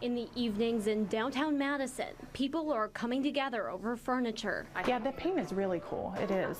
In the evenings in downtown Madison, people are coming together over furniture. Yeah, the paint is really cool. It is.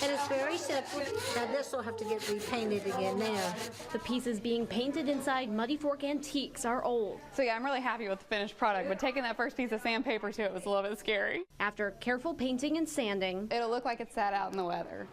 And it's very simple. Now this will have to get repainted again now. The pieces being painted inside Muddy Fork Antiques are old. So yeah, I'm really happy with the finished product, but taking that first piece of sandpaper to it was a little bit scary. After careful painting and sanding, it'll look like it sat out in the weather.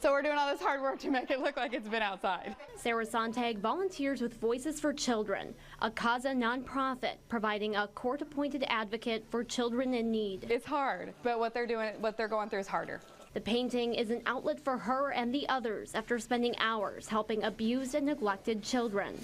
So we're doing all this hard work to make it look like it's been outside. Sarah Sontag volunteers with Voices for Children, a CASA nonprofit providing a court-appointed advocate for children in need. It's hard, but what they're going through is harder. The painting is an outlet for her and the others after spending hours helping abused and neglected children.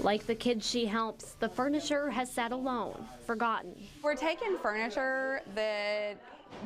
Like the kids she helps, the furniture has sat alone, forgotten. We're taking furniture that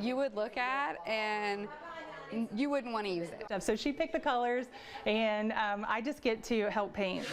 you would look at and you wouldn't want to use it. So she picked the colors, and I just get to help paint.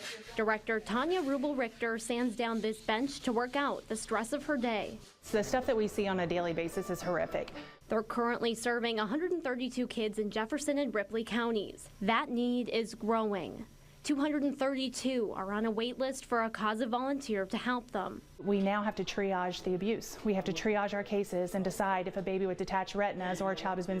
Director Tanya Rubel-Richter sands down this bench to work out the stress of her day. So the stuff that we see on a daily basis is horrific. They're currently serving 132 kids in Jefferson and Ripley counties. That need is growing. 232 are on a wait list for a CASA volunteer to help them. We now have to triage the abuse. We have to triage our cases and decide if a baby with detached retinas or a child who's been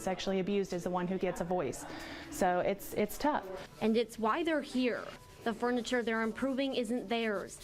sexually abused is the one who gets a voice. So it's tough. And it's why they're here. The furniture they're improving isn't theirs.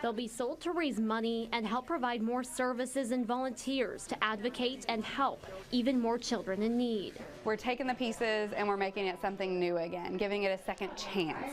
They'll be sold to raise money and help provide more services and volunteers to advocate and help even more children in need. We're taking the pieces and we're making it something new again, giving it a second chance.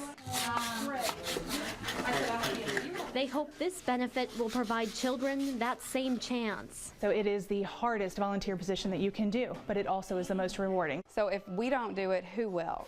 They hope this benefit will provide children that same chance. So it is the hardest volunteer position that you can do, but it also is the most rewarding. So if we don't do it, who will?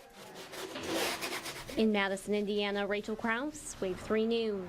In Madison, Indiana, Rachael Krause, Wave 3 News.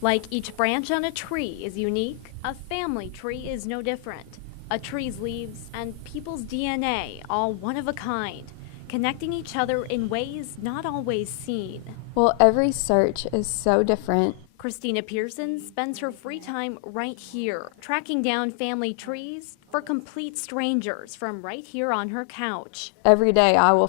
Like each branch on a tree is unique, a family tree is no different. A tree's leaves and people's DNA, all one of a kind, connecting each other in ways not always seen. Well, every search is so different. Christina Pearson spends her free time right here, tracking down family trees for complete strangers from right here on her couch. Every day I will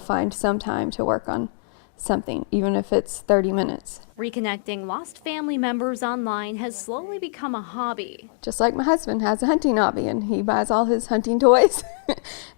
find some time to work on something, even if it's 30 minutes. Reconnecting lost family members online has slowly become a hobby. Just like my husband has a hunting hobby and he buys all his hunting toys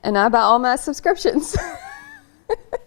and I buy all my subscriptions.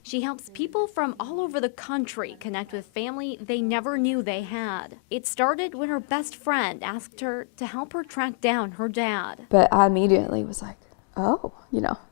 She helps people from all over the country connect with family they never knew they had. It started when her best friend asked her to help her track down her dad. But I immediately was like, oh,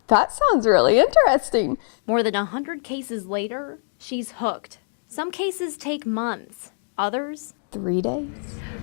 that sounds really interesting. More than 100 cases later, she's hooked. Some cases take months, others 3 days.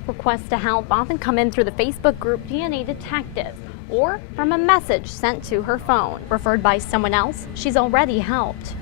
Requests to help often come in through the Facebook group DNA Detective or from a message sent to her phone. Referred by someone else she's already helped.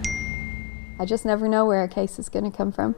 I just never know where a case is going to come from.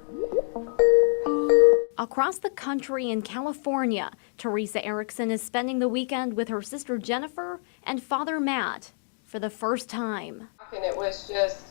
Across the country in California, Teresa Erickson is spending the weekend with her sister Jennifer and father Matt for the first time. And it was just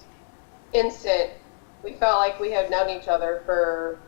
instant. We felt like we had known each other for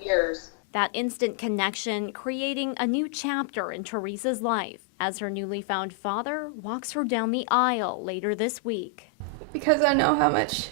years. That instant connection creating a new chapter in Teresa's life as her newly found father walks her down the aisle later this week. Because I know how much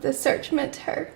the search meant to her.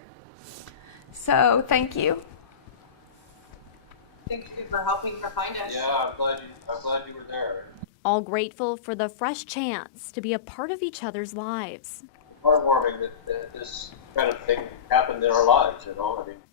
So thank you. Thank you for helping her find us. Yeah, I'm glad you were there. All grateful for the fresh chance to be a part of each other's lives. Heartwarming that this kind of thing happened in our lives,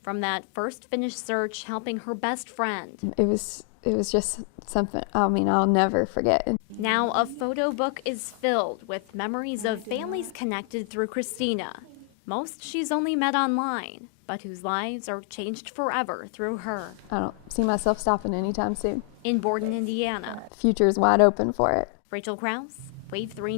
From that first finished search helping her best friend. It was just something, I'll never forget. Now a photo book is filled with memories of families connected through Christina. Most she's only met online, but whose lives are changed forever through her. I don't see myself stopping anytime soon. In Borden, Indiana. The future is wide open for it. Rachael Krause, Wave 3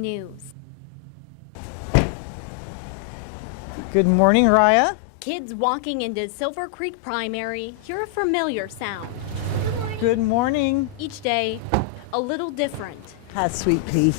News. Good morning, Raya. Kids walking into Silver Creek Primary hear a familiar sound. Good morning. Each day, a little different. Hi, sweet pea.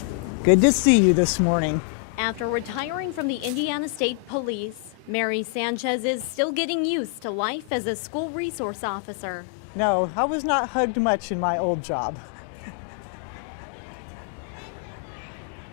Good to see you this morning. After retiring from the Indiana State Police, Mary Sanchez is still getting used to life as a school resource officer. No, I was not hugged much in my old job.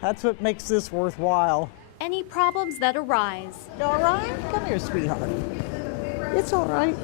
That's what makes this worthwhile. Any problems that arise. You all right? Come here, sweetheart. It's all right.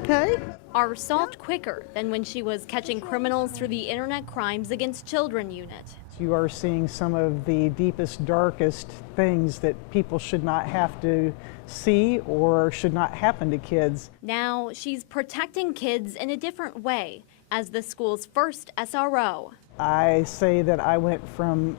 Okay? Are solved quicker than when she was catching criminals through the Internet Crimes Against Children unit. You are seeing some of the deepest, darkest things that people should not have to see or should not happen to kids. Now she's protecting kids in a different way as the school's first SRO. I say that I went from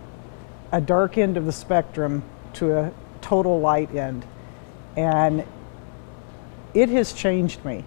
a dark end of the spectrum to a total light end, and it has changed me.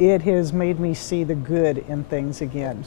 It has made me see the good in things again.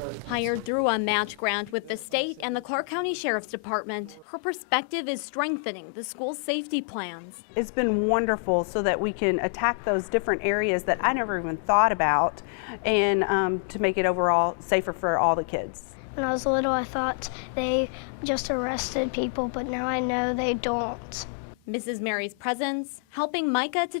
Hired through a match grant with the state and the Clark County Sheriff's Department, her perspective is strengthening the school's safety plans. It's been wonderful so that we can attack those different areas that I never even thought about, and to make it overall safer for all the kids. When I was little, I thought they just arrested people, but now I know they don't. Mrs. Mary's presence helping Micah to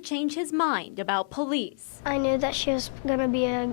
change his mind about police. I knew that she was going to be a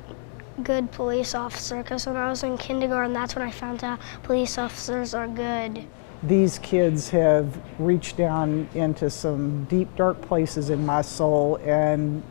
good police officer because when I was in kindergarten, that's when I found out police officers are good. These kids have reached down into some deep, dark places in my soul and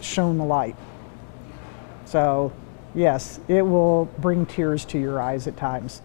shown the light. So, yes, it will bring tears to your eyes at times.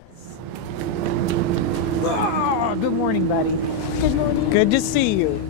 Oh, good morning, buddy. Good morning. Good to see you.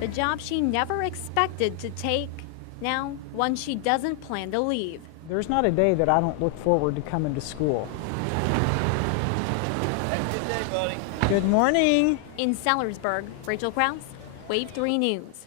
The job she never expected to take, now one she doesn't plan to leave. There's not a day that I don't look forward to coming to school. Have a good day, buddy. Good morning. In Sellersburg, Rachael Krause, Wave 3 News.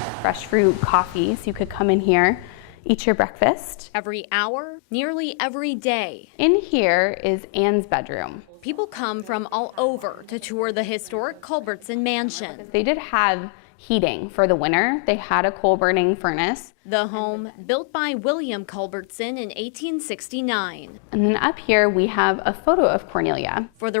Fresh fruit, coffee, so you could come in here, eat your breakfast. Every hour, nearly every day. In here is Anne's bedroom. People come from all over to tour the historic Culbertson mansion. They did have heating for the winter. They had a coal-burning furnace. The home built by William Culbertson in 1869. And then up here we have a photo of Cornelia. For the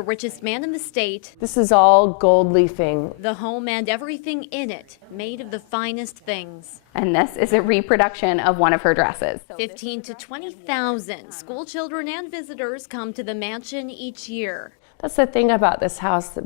richest man in the state, this is all gold leafing. The home and everything in it made of the finest things. And this is a reproduction of one of her dresses. 15 to 20,000 school children and visitors come to the mansion each year. That's the thing about this house.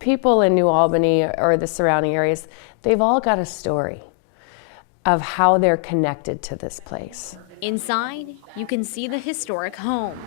People in New Albany or the surrounding areas, they've all got a story of how they're connected to this place. Inside, you can see the historic home.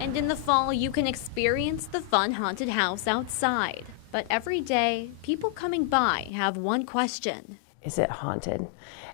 And in the fall, you can experience the fun haunted house outside. But every day, people coming by have one question. Is it haunted?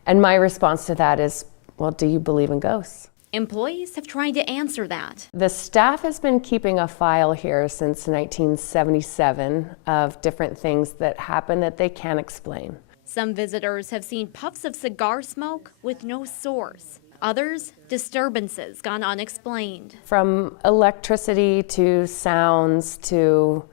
And my response to that is, well, do you believe in ghosts? Employees have tried to answer that. The staff has been keeping a file here since 1977 of different things that happen that they can't explain. Some visitors have seen puffs of cigar smoke with no source. Others, disturbances gone unexplained. From electricity to sounds to,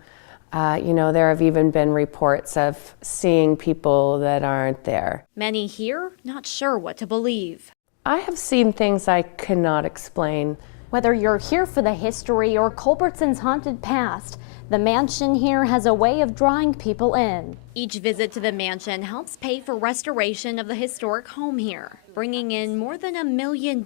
there have even been reports of seeing people that aren't there. Many here not sure what to believe. I have seen things I cannot explain. Whether you're here for the history or Culbertson's haunted past, the mansion here has a way of drawing people in. Each visit to the mansion helps pay for restoration of the historic home here, bringing in more than $1 million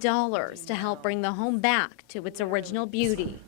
to help bring the home back to its original beauty.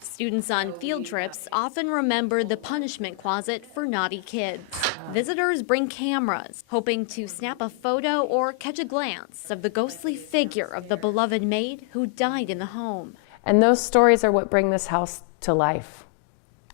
Students on field trips often remember the punishment closet for naughty kids. Visitors bring cameras, hoping to snap a photo or catch a glance of the ghostly figure of the beloved maid who died in the home. And those stories are what bring this house to life.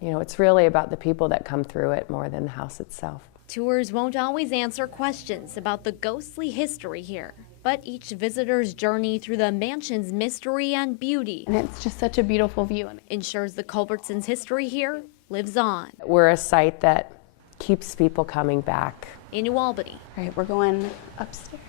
It's really about the people that come through it more than the house itself. Tours won't always answer questions about the ghostly history here, but each visitor's journey through the mansion's mystery and beauty, and it's just such a beautiful view, ensures the Culbertsons' history here lives on. We're a site that keeps people coming back. In New Albany. All right, we're going upstairs.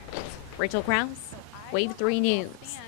Rachael Krause, Wave 3 News.